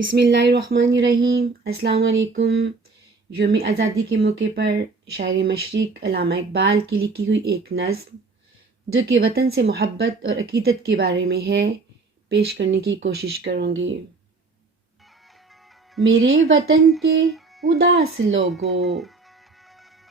بسم اللہ الرحمن الرحیم۔ السلام علیکم۔ یوم آزادی کے موقع پر شاعر مشرق علامہ اقبال کی لکھی ہوئی ایک نظم جو کہ وطن سے محبت اور عقیدت کے بارے میں ہے، پیش کرنے کی کوشش کروں گی۔ میرے وطن کے اداس لوگو،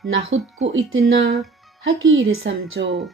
نہ خود کو اتنا حقیر سمجھو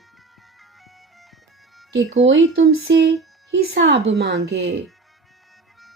کہ کوئی تم سے حساب مانگے،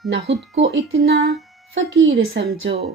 نہ خود کو اتنا فقیر سمجھو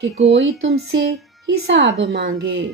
کہ کوئی تم سے حساب مانگے،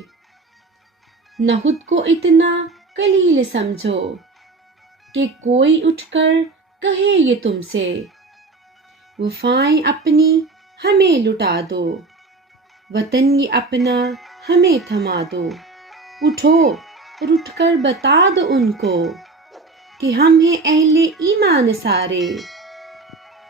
نہ خود کو اتنا قلیل سمجھو کہ کوئی اٹھ کر کہے یہ تم سے وفائیں اپنی ہمیں لٹا دو، وطن یہ اپنا ہمیں تھما دو۔ اٹھو اور اٹھ کر بتا دو ان کو کہ ہم ہیں اہل ایمان سارے،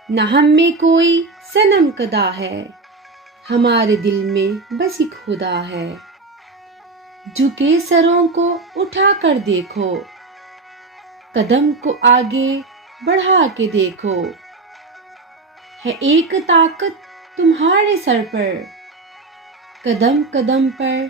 نہ ہم میں کوئی صنم کدا ہے، ہمارے دل میں بس ایک خدا ہے۔ جھکے سروں کو اٹھا کر دیکھو، قدم کو آگے بڑھا کے دیکھو، ہے ایک طاقت تمہارے سر پر، قدم قدم پر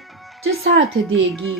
جو ساتھ دے گی،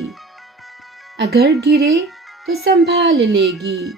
اگر گرے تو سنبھال لے گی۔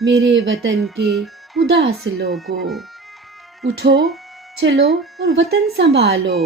میرے وطن کے اداس لوگو، اٹھو چلو اور وطن سنبھالو۔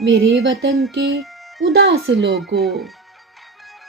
میرے وطن کے اداس لوگو،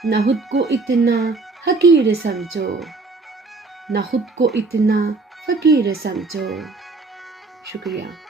نہ خود کو اتنا حقیر سمجھو، نہ خود کو اتنا فقیر سمجھو۔ شکریہ۔